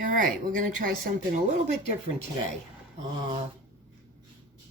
All right, we're going to try something a little bit different today.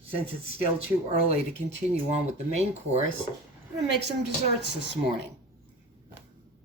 Since it's still too early to continue on with the main course, I'm going to make some desserts this morning.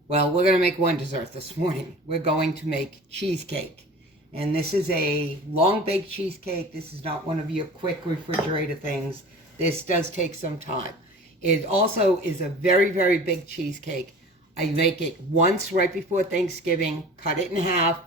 Well, we're going to make one dessert this morning. We're going to make cheesecake. And this is a long-baked cheesecake. This is not one of your quick refrigerator things. This does take some time. It also is a very, very big cheesecake. I make it once right before Thanksgiving, cut it in half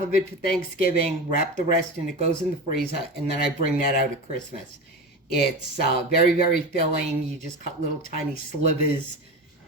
of it for Thanksgiving, wrap the rest, and it goes in the freezer, and then I bring that out at Christmas. It's very, very filling. You just cut little tiny slivers.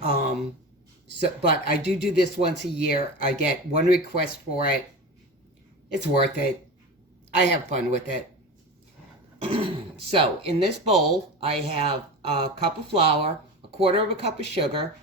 But I do this once a year. I get one request for it. It's worth it. I have fun with it. So, in this bowl, I have a cup of flour, a quarter of a cup of sugar,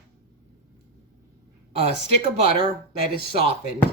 a stick of butter that is softened.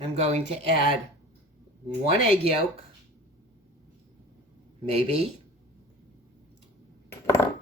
I'm going to add 1 egg yolk, maybe,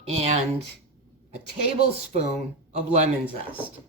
and a tablespoon of lemon zest.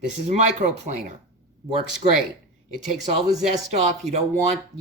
This is a microplaner. Works great. It takes all the zest off. You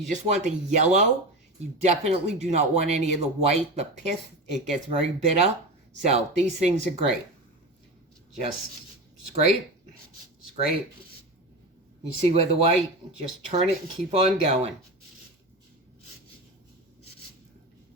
just want the yellow. You definitely do not want any of the white, the pith. It gets very bitter. So these things are great. It's great. It's great. You see where the white, just turn it and keep on going.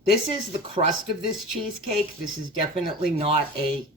This is the crust of this cheesecake. This is definitely not a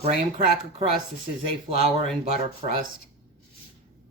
graham cracker crust. This is a flour and butter crust.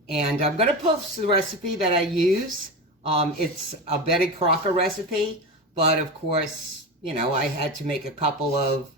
And I'm going to post the recipe that I use. It's a Betty Crocker recipe, but of course, I had to make a couple of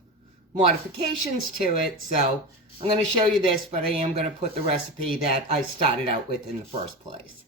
modifications to it, so I'm going to show you this, but I am going to put the recipe that I started out with in the first place.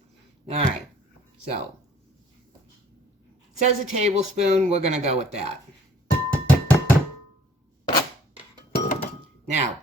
All right, so it says a tablespoon. We're going to go with that. Now,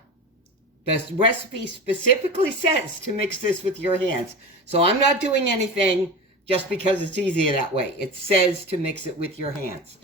the recipe specifically says to mix this with your hands, so I'm not doing anything just because it's easier that way. It says to mix it with your hands.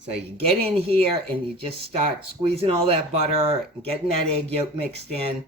So you get in here and you just start squeezing all that butter and getting that egg yolk mixed in.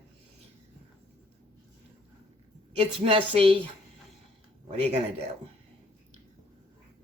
It's messy. What are you going to do?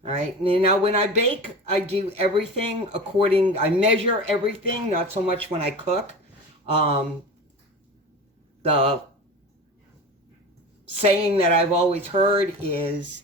All right. Now, when I bake, I do everything I measure everything, not so much when I cook. The saying that I've always heard is,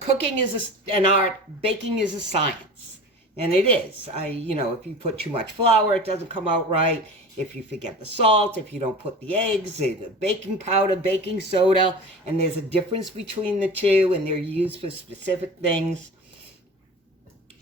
cooking is an art, baking is a science. And it is. If you put too much flour, it doesn't come out right. If you forget the salt, if you don't put the eggs, the baking powder, baking soda, and there's a difference between the two, and they're used for specific things.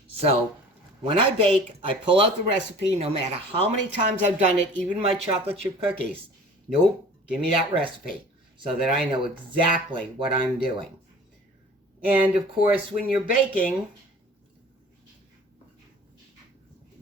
So, when I bake, I pull out the recipe, no matter how many times I've done it, even my chocolate chip cookies. Nope, give me that recipe, so that I know exactly what I'm doing. And of course, when you're baking,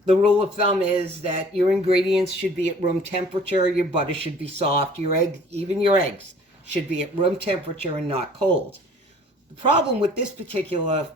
the rule of thumb is that your ingredients should be at room temperature, your butter should be soft, even your eggs should be at room temperature and not cold. The problem with this particular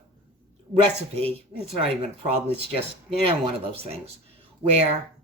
recipe, it's not even a problem, it's just, one of those things, where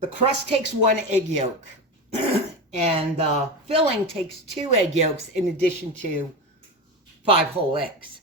the crust takes 1 egg yolk, and the filling takes 2 egg yolks in addition to 5 whole eggs.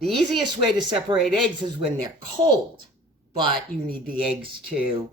The easiest way to separate eggs is when they're cold, but you need the eggs to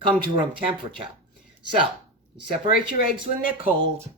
come to room temperature. So, you separate your eggs when they're cold,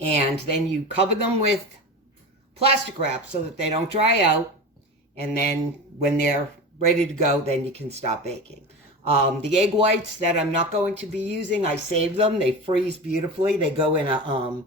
and then you cover them with plastic wrap so that they don't dry out, and then when they're ready to go, then you can stop baking. The egg whites that I'm not going to be using, I save them. They freeze beautifully. They go in a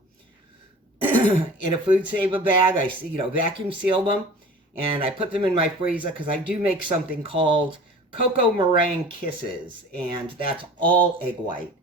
in a food saver bag. I vacuum seal them, and I put them in my freezer because I do make something called cocoa meringue kisses, and that's all egg white,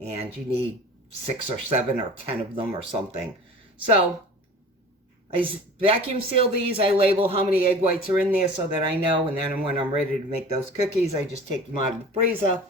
and you need 6 or 7 or 10 of them or something. So I vacuum seal these. I label how many egg whites are in there so that I know, and then when I'm ready to make those cookies, I just take them out of the freezer,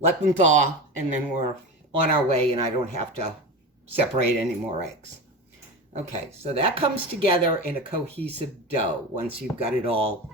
let them thaw, and then we're on our way, and I don't have to separate any more eggs. Okay, so that comes together in a cohesive dough once you've got it all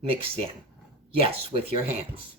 mixed in. Yes, with your hands.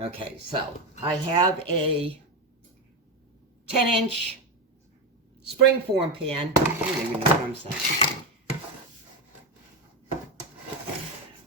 Okay, so I have a 10-inch springform pan. I don't even know what I'm saying.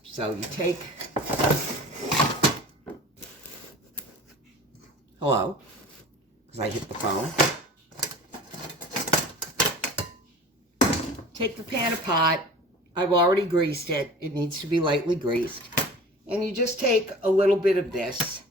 So you take, hello, because I hit the phone. Take the pan apart. I've already greased it. It needs to be lightly greased. And you just take a little bit of this.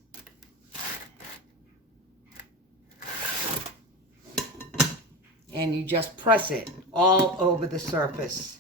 And you just press it all over the surface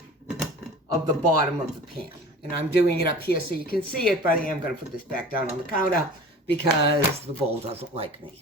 of the bottom of the pan. And I'm doing it up here so you can see it, but I am going to put this back down on the counter because the bowl doesn't like me.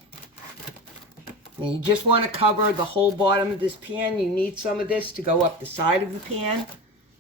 And you just want to cover the whole bottom of this pan. You need some of this to go up the side of the pan.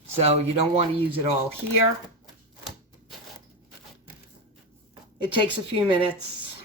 So you don't want to use it all here. It takes a few minutes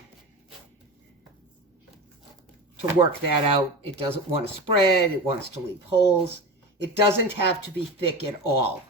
to work that out. It doesn't want to spread. It wants to leave holes. It doesn't have to be thick at all.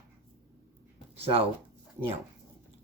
So, you know,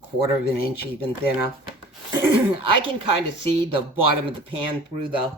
1/4 of an inch, even thinner. I can kind of see the bottom of the pan through the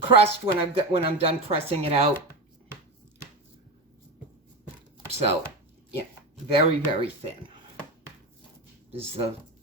crust when I'm done pressing it out. So, yeah, very, very thin.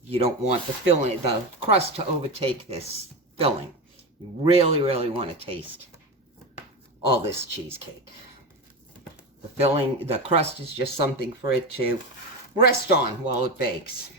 You don't want the filling, the crust to overtake this filling. You really, really want to taste all this cheesecake. The filling, the crust is just something for it to rest on while it bakes.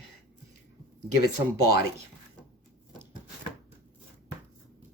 Give it some body.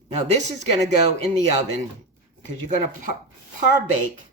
Now this is going to go in the oven because you're going to par bake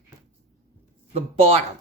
the bottom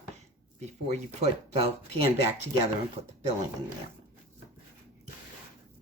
before you put the pan back together and put the filling in there.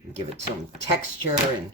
And give it some texture and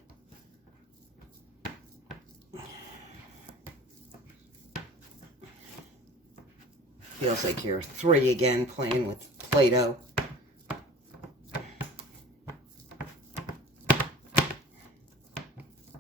feels like you're 3 again playing with Play-Doh.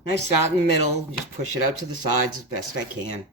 And I start in the middle, just push it out to the sides as best I can.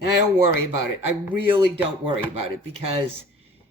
And I don't worry about it. I really don't worry about it because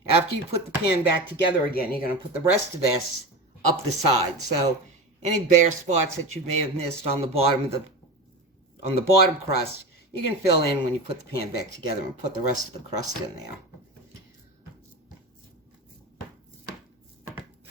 after you put the pan back together again, you're going to put the rest of this up the side. So any bare spots that you may have missed on the bottom of the bottom crust, you can fill in when you put the pan back together and put the rest of the crust in there.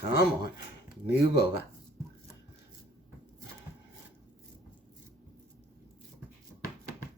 Come on, move over.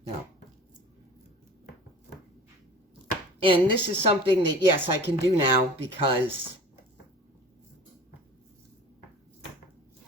Now, and this is something that, yes, I can do now because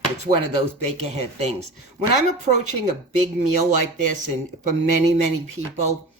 it's one of those bake-ahead things. When I'm approaching a big meal like this, and for many, many people,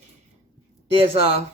there's a,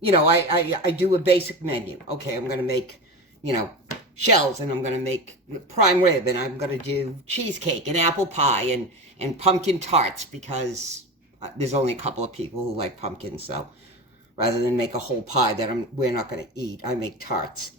you know, I do a basic menu. Okay, I'm going to make, you know, shells, and I'm going to make prime rib, and I'm going to do cheesecake and apple pie and pumpkin tarts because there's only a couple of people who like pumpkins, so rather than make a whole pie that we're not going to eat, I make tarts.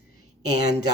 And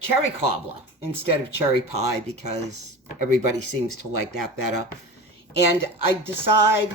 cherry cobbler instead of cherry pie because everybody seems to like that better. And I decide,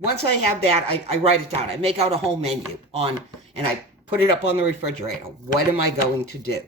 once I have that, I write it down. I make out a whole menu and I put it up on the refrigerator. What am I going to do?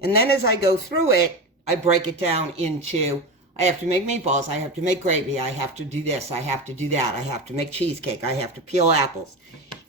And then as I go through it, I break it down into, I have to make meatballs, I have to make gravy, I have to do this, I have to do that, I have to make cheesecake, I have to peel apples.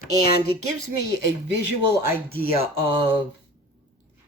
And it gives me a visual idea of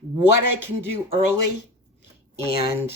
what I can do early and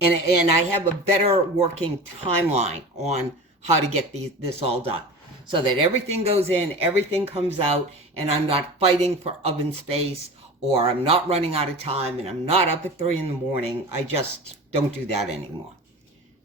I have a better working timeline on how to get this all done so that everything goes in, everything comes out, and I'm not fighting for oven space, or I'm not running out of time, and I'm not up at 3 in the morning. I just don't do that anymore.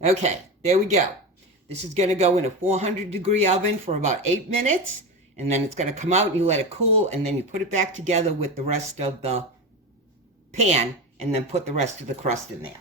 Okay, there we go. This is going to go in a 400-degree oven for about 8 minutes. And then it's going to come out and you let it cool, and then you put it back together with the rest of the pan, and then put the rest of the crust in there.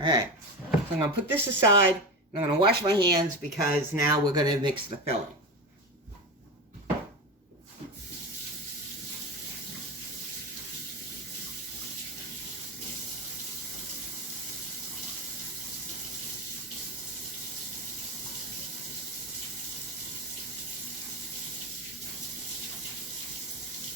All right, so I'm going to put this aside I'm going to wash my hands because now we're going to mix the filling.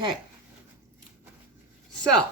Okay, so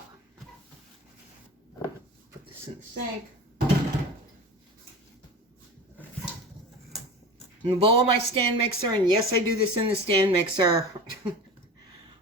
put this in the sink. In the bowl of my stand mixer, and yes, I do this in the stand mixer.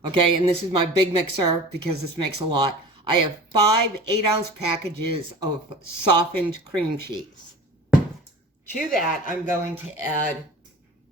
Okay, and this is my big mixer because this makes a lot. I have 5 8-ounce packages of softened cream cheese. To that, I'm going to add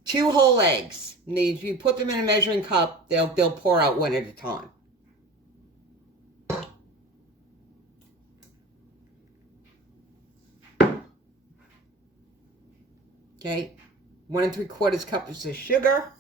2 whole eggs. And if you put them in a measuring cup, they'll pour out one at a time. Okay, 1 3/4 cups of sugar.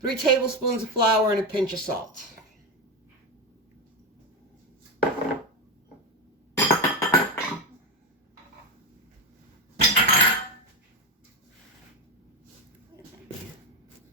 3 tablespoons of flour and a pinch of salt.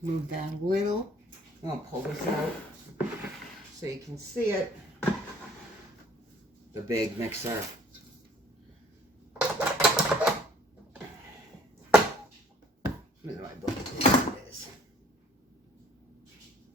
Move that a little. I'll pull this out so you can see it. The big mixer. Where's my blade? There it is.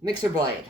Mixer blade.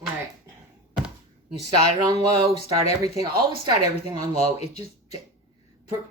Alright. You start it on low, always start everything on low. It just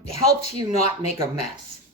helps you not make a mess.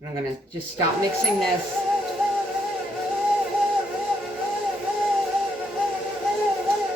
And I'm going to just stop mixing this.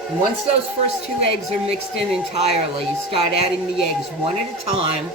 And once those first 2 eggs are mixed in entirely, you start adding the eggs one at a time.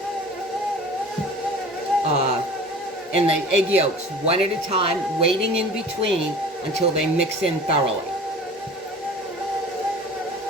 And the egg yolks one at a time, waiting in between until they mix in thoroughly.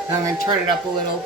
Now I'm going to turn it up a little.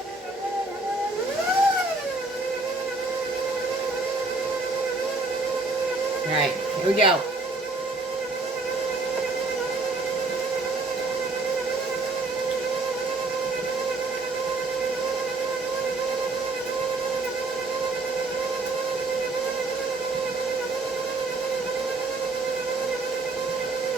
Alright, here we go.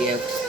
Yolks.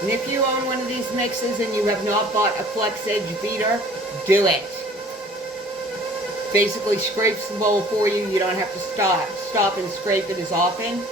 And if you own one of these mixes and you have not bought a flex edge beater, do it. Basically scrapes the bowl for you. You don't have to stop and scrape it as often.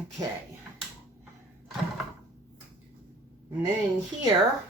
Okay. And then in here,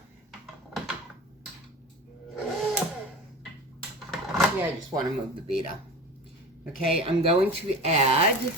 I just want to move the beater. Okay, I'm going to add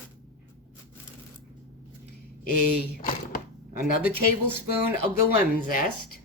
another tablespoon of the lemon zest,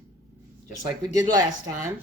just like we did last time.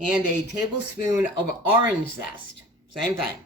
and a tablespoon of orange zest. Same thing.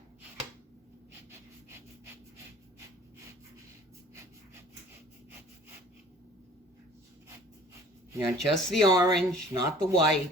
You know, just the orange, not the white.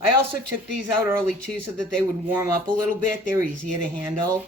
I also took these out early too so that they would warm up a little bit. They're easier to handle.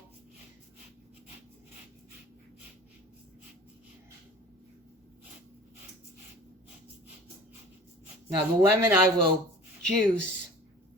Now the lemon I will juice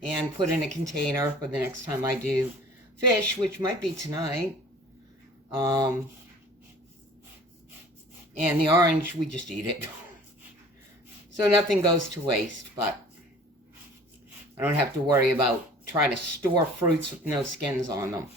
and put in a container for the next time I do fish, which might be tonight. And the orange, we just eat it. So nothing goes to waste, but I don't have to worry about trying to store fruits with no skins on them.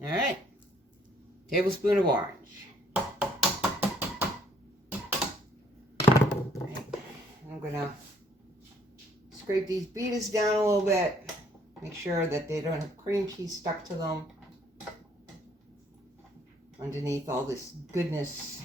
All right. Tablespoon of orange. Right. I'm going to scrape these beeters down a little bit. Make sure that they don't have cream cheese stuck to them. Underneath all this goodness.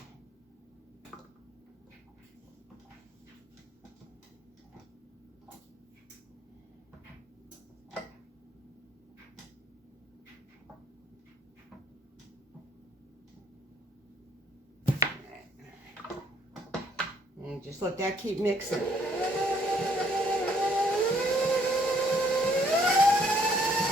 And just let that keep mixing.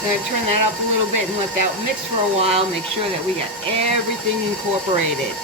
Gonna turn that up a little bit and let that mix for a while. Make sure that we got everything incorporated.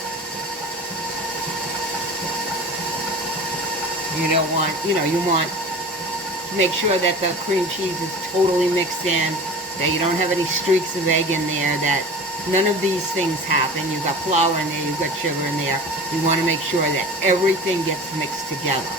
You don't want, you want to make sure that the cream cheese is totally mixed in, that you don't have any streaks of egg in there, that none of these things happen. You've got flour in there, you've got sugar in there. You want to make sure that everything gets mixed together.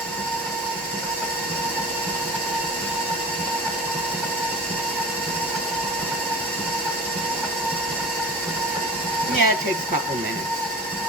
Yeah, it takes a couple minutes.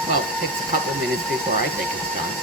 Well, it takes a couple minutes before I think it's done.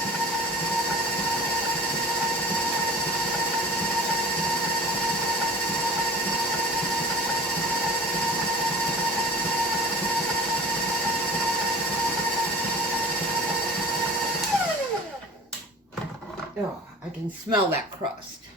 Oh, I can smell that crust.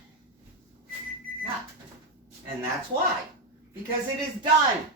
Yeah. And that's why. Because it is done.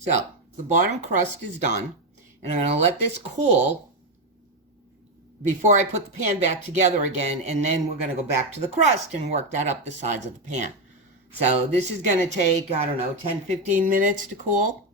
So, the bottom crust is done, and I'm going to let this cool before I put the pan back together again, and then we're going to go back to the crust and work that up the sides of the pan. So, this is going to take, I don't know, 10-15 minutes to cool.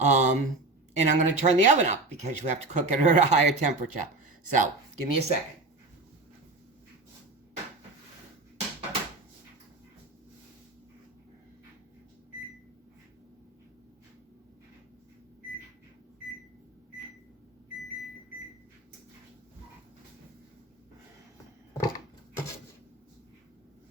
And I'm going to turn the oven up because you have to cook it at a higher temperature. So, give me a second.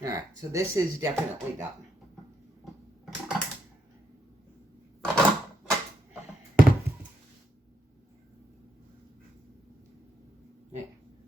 All right, so this is definitely done.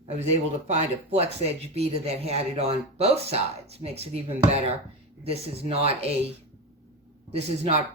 I was able to find a flex edge beater that had it on both sides. Makes it even better. This is not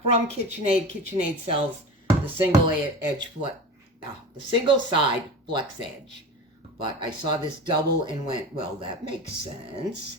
from KitchenAid. KitchenAid sells the single side flex edge. But I saw this double and went, well, that makes sense.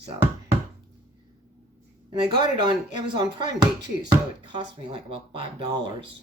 So, and I got it on Amazon Prime Day too, so it cost me like about $5.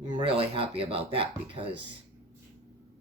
I'm really happy about that because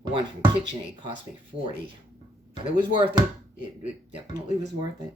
the one from KitchenAid cost me $40. But it was worth it. It definitely was worth it.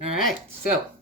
All right, so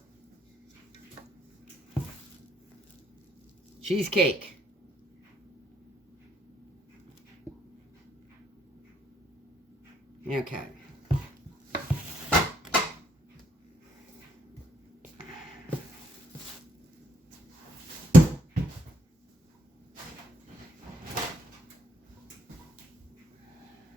cheesecake. Okay.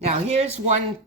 Now here's one.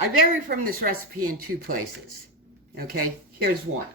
I vary from this recipe in 2 places. Okay, here's one.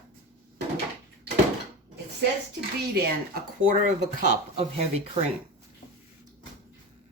It says to beat in 1/4 cup of heavy cream.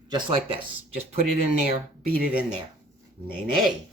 Just like this. Just put it in there, beat it in there. Nay, nay.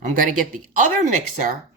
I'm going to get the other mixer,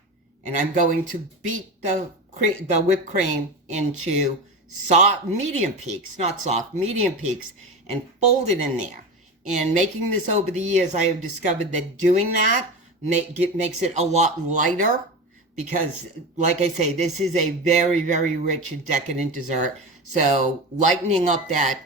and I'm going to beat the whipped cream into soft, medium peaks, not soft, medium peaks, and fold it in there. And making this over the years, I have discovered that doing that makes it a lot lighter, because, like I say, this is a very, very rich and decadent dessert. So lightening up that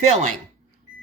filling,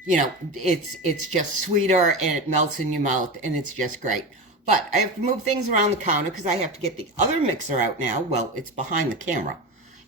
you know, it's just sweeter, and it melts in your mouth, and it's just great. But I have to move things around the counter because I have to get the other mixer out now. Well, it's behind the camera,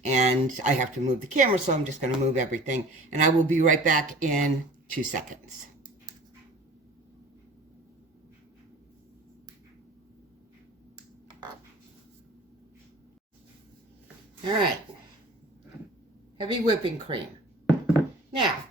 and I have to move the camera, so I'm just going to move everything, and I will be right back in 2 seconds. All right, heavy whipping cream. Now,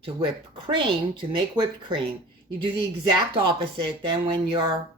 to make whipped cream, you do the exact opposite than when you're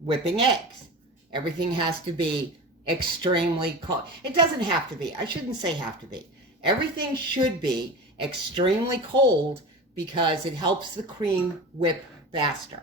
whipping eggs. Everything has to be extremely cold. It doesn't have to be. I shouldn't say have to be. Everything should be extremely cold because it helps the cream whip faster.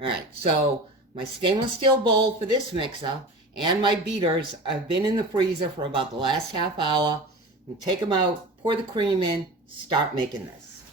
All right, so my stainless steel bowl for this mixer and my beaters have been in the freezer for about the last half hour. And take them out, pour the cream in, start making this.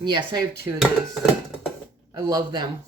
Yes, I have 2 of these. I love them.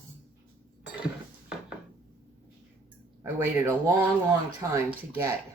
I waited a long, long time to get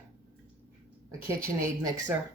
a KitchenAid mixer.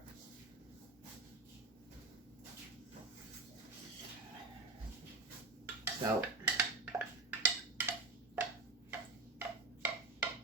So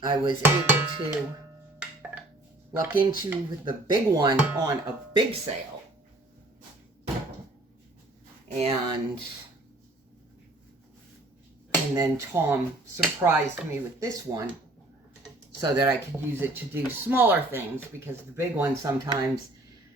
I was able to luck into the big one on a big sale. And then Tom surprised me with this one so that I could use it to do smaller things, because the big one sometimes,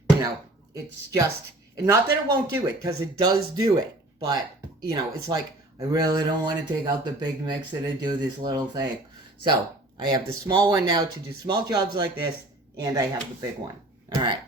you know, it's just, not that it won't do it, because it does do it, but, you know, it's like, I really don't want to take out the big mixer to do this little thing. So I have the small one now to do small jobs like this, and I have the big one. All right,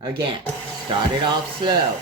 again, start it off slow.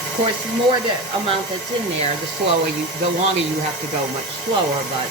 Of course, the more the amount that's in there, the longer you have to go, much slower. But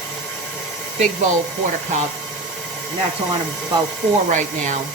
big bowl, 1/4 cup, and that's on about 4 right now.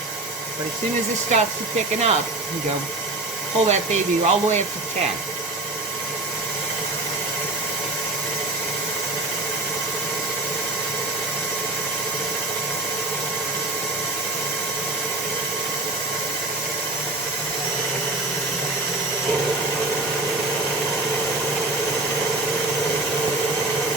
But as soon as it starts to thicken up, you go pull that baby all the way up to 10.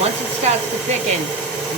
Once it starts to thicken,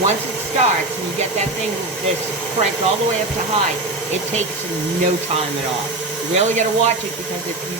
once it starts and you get that thing that's cranked all the way up to high, it takes no time at all. You really got to watch it, because if you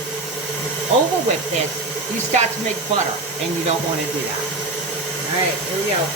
over whip this, you start to make butter, and you don't want to do that. All right, here we go.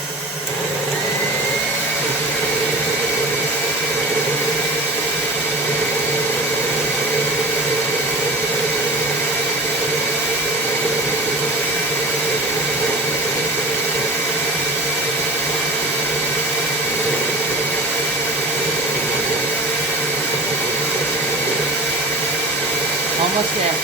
Almost there.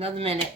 Another minute.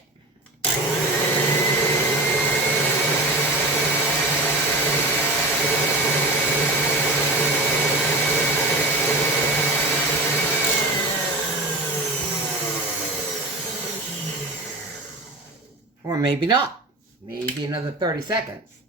Or maybe not. Maybe another 30 seconds.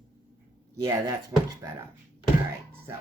Yeah, that's much better. All right, so.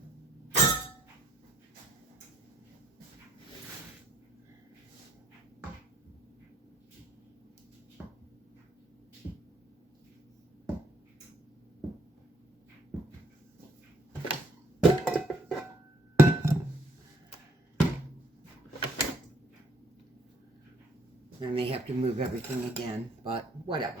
I may have to move everything again, but whatever.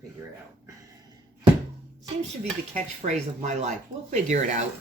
Figure it out. Seems to be the catchphrase of my life. We'll figure it out.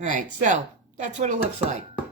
All right, so that's what it looks like. All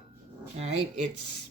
right, it's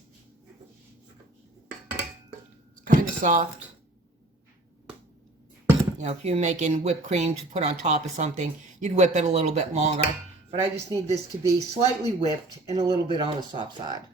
kind of soft. You know, if you're making whipped cream to put on top of something, you'd whip it a little bit longer. But I just need this to be slightly whipped and a little bit on the soft side.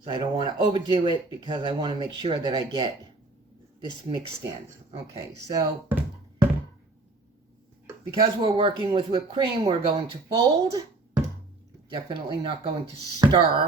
So I don't want to overdo it because I want to make sure that I get this mixed in. Okay, so because we're working with whipped cream, we're going to fold. Definitely not going to stir.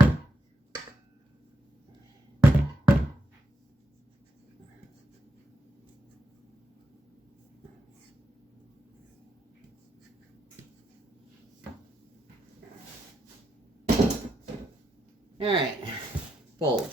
All right, fold,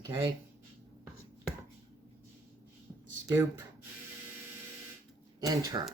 okay, scoop and turn,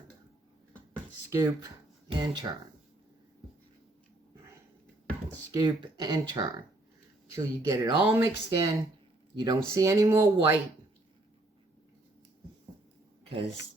scoop and turn, scoop and turn, till you get it all mixed in. You don't see any more white, because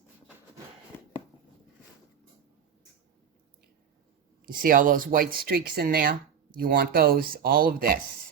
you see all those white streaks in there? You want those, all of this,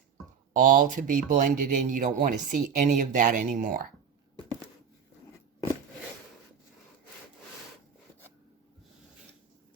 all to be blended in. You don't want to see any of that anymore.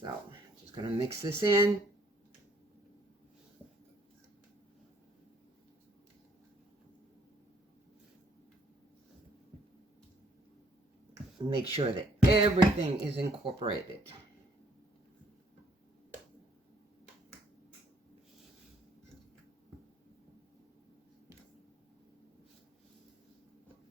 So, just going to mix this in. Make sure that everything is incorporated.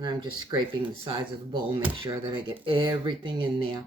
And I'm just scraping the sides of the bowl, make sure that I get everything in there.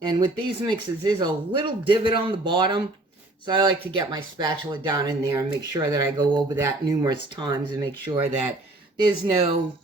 And with these mixes, there's a little divot on the bottom. So I like to get my spatula down in there and make sure that I go over that numerous times and make sure that there's no,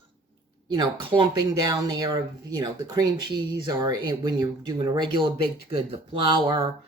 you know, clumping down there of, you know, the cream cheese, or when you're doing a regular baked good, the flour.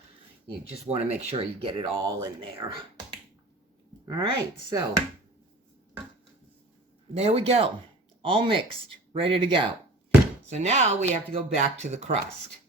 You just want to make sure you get it all in there. All right, so there we go. All mixed, ready to go. So now we have to go back to the crust.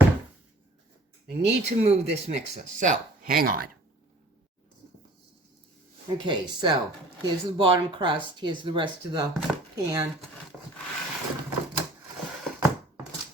I need to move this mixer, so hang on. Okay, so here's the bottom crust. Here's the rest of the pan.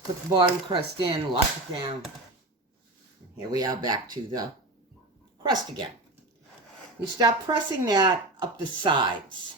Put the bottom crust in, lock it down. Here we are back to the crust again. You start pressing that up the sides.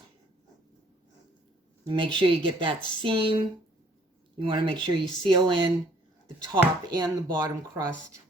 You make sure you get that seam. You want to make sure you seal in the top and the bottom crust.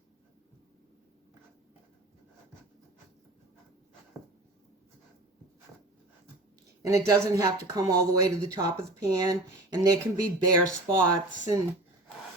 And it doesn't have to come all the way to the top of the pan. And there can be bare spots, and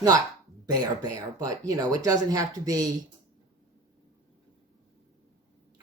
not bare, but you know, it doesn't have to be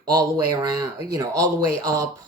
all the way around, you know, all the way up.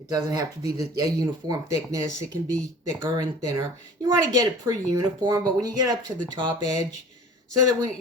It doesn't have to be a uniform thickness. It can be thicker and thinner. You want to get it pretty uniform, but when you get up to the top edge, so that when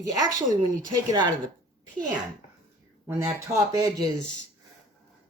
you take it out of the pan, when that top edge is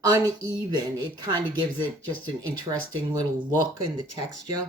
uneven, it kind of gives it just an interesting little look in the texture.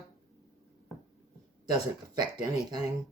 doesn't affect anything.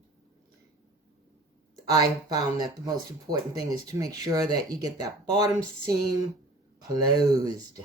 I found that the most important thing is to make sure that you get that bottom seam closed.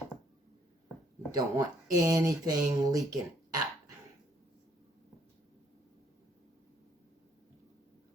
You don't want anything leaking out.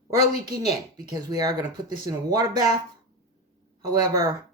Or leaking in, because we are going to put this in a water bath. However,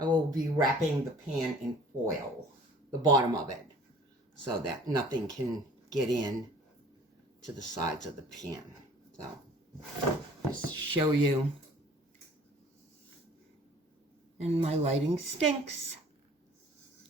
I will be wrapping the pan in foil, the bottom of it, so that nothing can get in to the sides of the pan. So, just show you. And my lighting stinks.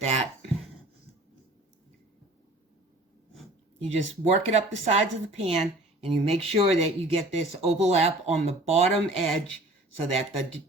That you just work it up the sides of the pan, and you make sure that you get this overlap on the bottom edge so that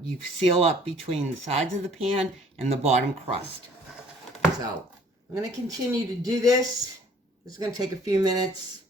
you seal up between the sides of the pan and the bottom crust. So I'm going to continue to do this. This is going to take a few minutes.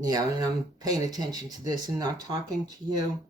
Yeah, and I'm paying attention to this and not talking to you.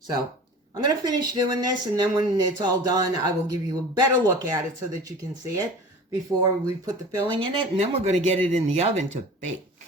So I'm going to finish doing this, and then when it's all done, I will give you a better look at it so that you can see it before we put the filling in it, and then we're going to get it in the oven to bake.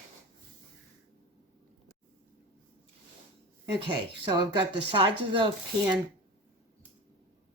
Okay, so I've got the sides of the pan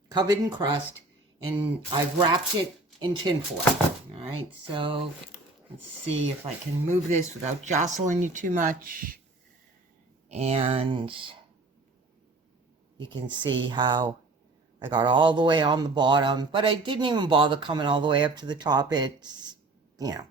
covered in crust, and I've wrapped it in tin foil. All right, so let's see if I can move this without jostling you too much. And you can see how I got all the way on the bottom, but I didn't even bother coming all the way up to the top. It's, you know,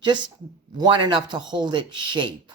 just want enough to hold its shape.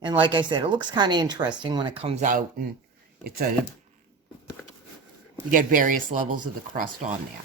And like I said, it looks kind of interesting when it comes out, and it's you get various levels of the crust on there.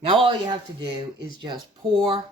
Now all you have to do is just pour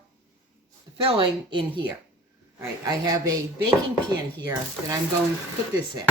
the filling in here. All right, I have a baking pan here that I'm going to put this in,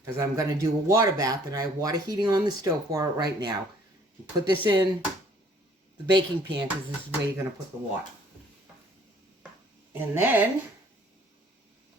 because I'm going to do a water bath, and I have water heating on the stove for it right now. You put this in the baking pan, because this is where you're going to put the water. And then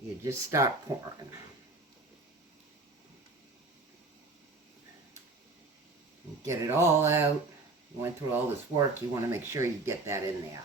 you just start pouring. You get it all out. You went through all this work. You want to make sure you get that in there.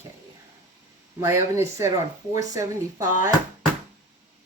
Okay. My oven is set on 475.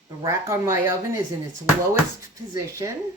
The rack on my oven is in its lowest position.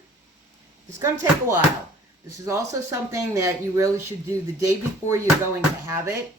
It's going to take a while. This is also something that you really should do the day before you're going to have it,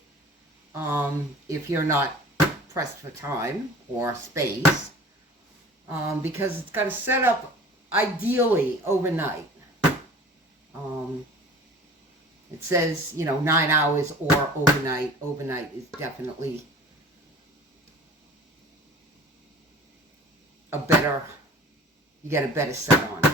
if you're not pressed for time or space, because it's got to set up ideally overnight. It says, 9 hours or overnight. Overnight is definitely you get a better set on it.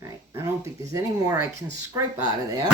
Right, I don't think there's any more I can scrape out of there.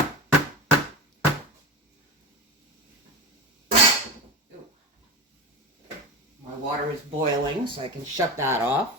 Ooh. My water is boiling, so I can shut that off.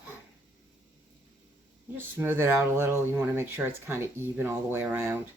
Just smooth it out a little. You want to make sure it's kind of even all the way around.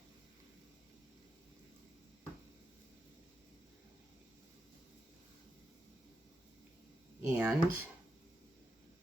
And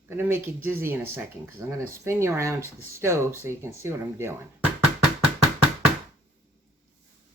I'm going to make you dizzy in a second, because I'm going to spin you around to the stove so you can see what I'm doing.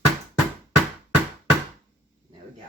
There we go.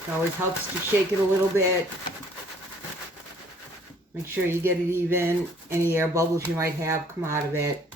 It always helps to shake it a little bit. Make sure you get it even. Any air bubbles you might have come out of it.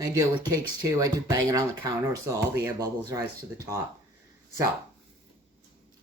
I do it with cakes too. I just bang it on the counter so all the air bubbles rise to the top. So,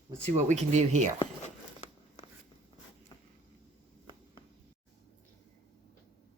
let's see what we can do here.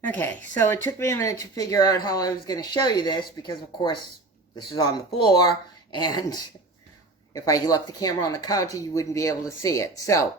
Okay, so it took me a minute to figure out how I was going to show you this, because of course this is on the floor, and if I left the camera on the counter you wouldn't be able to see it. So,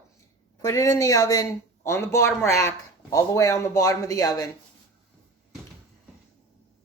put it in the oven on the bottom rack, all the way on the bottom of the oven,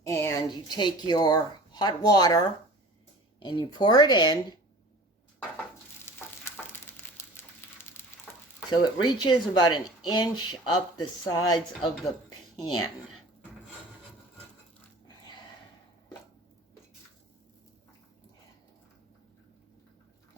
and you take your hot water and you pour it in So it reaches about an inch up the sides of the pan.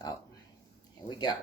Oh, here we go.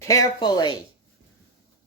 Carefully,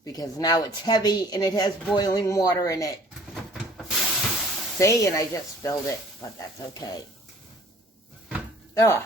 because now it's heavy and it has boiling water in it. See, and I just spilled it, but that's okay. Ugh,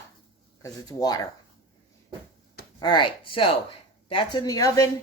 because it's water. Alright, so that's in the oven,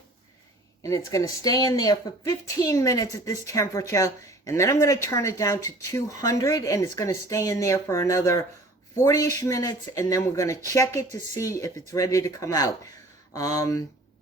and it's going to stay in there for 15 minutes at this temperature, and then I'm going to turn it down to 200, and it's going to stay in there for another 40-ish minutes, and then we're going to check it to see if it's ready to come out.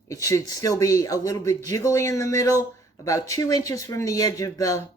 It should still be a little bit jiggly in the middle, about 2 inches from the edge of the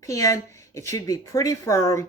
pan. It should be pretty firm,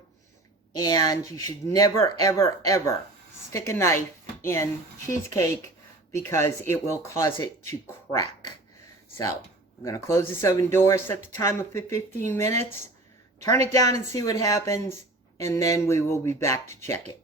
and you should never, ever, ever stick a knife in cheesecake because it will cause it to crack. So I'm going to close this oven door, set the timer for 15 minutes, turn it down and see what happens, and then we will be back to check it.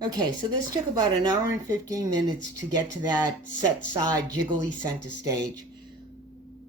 Okay, so this took about an hour and 15 minutes to get to that set side jiggly center stage.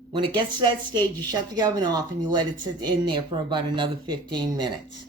When it gets to that stage, you shut the oven off and you let it sit in there for about another 15 minutes.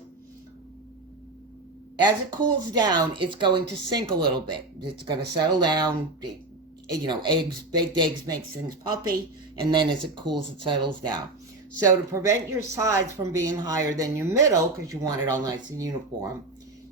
As it cools down, it's going to sink a little bit. It's going to settle down. You know, baked eggs makes things puffy, and then as it cools, it settles down. So to prevent your sides from being higher than your middle, because you want it all nice and uniform,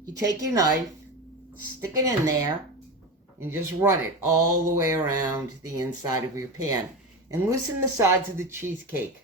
you take your knife, stick it in there, and just run it all the way around the inside of your pan. And loosen the sides of the cheesecake.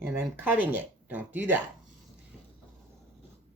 And I'm cutting it. Don't do that.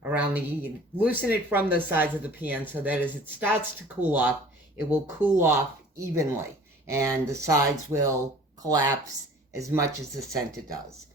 Loosen it from the sides of the pan so that as it starts to cool off, it will cool off evenly. And the sides will collapse as much as the center does.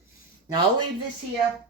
Now I'll leave this here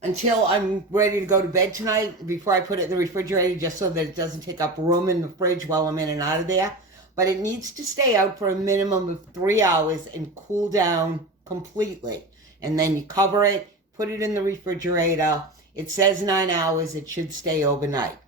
until I'm ready to go to bed tonight before I put it in the refrigerator, just so that it doesn't take up room in the fridge while I'm in and out of there. But it needs to stay out for a minimum of 3 hours and cool down completely. And then you cover it, put it in the refrigerator. It says 9 hours. It should stay overnight.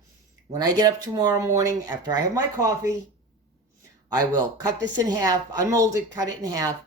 When I get up tomorrow morning, after I have my coffee, I will cut this in half, unmold it, cut it in half,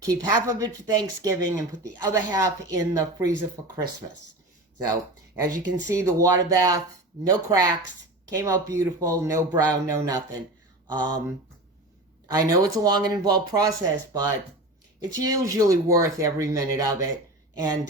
keep half of it for Thanksgiving, and put the other half in the freezer for Christmas. So, as you can see, the water bath, no cracks, came out beautiful, no brown, no nothing. I know it's a long and involved process, but it's usually worth every minute of it. And,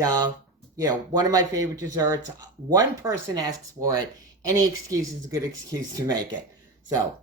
you know, one of my favorite desserts, one person asks for it, any excuse is a good excuse to make it. So,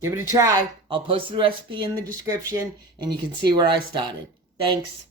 give it a try. I'll post the recipe in the description, and you can see where I started. Thanks.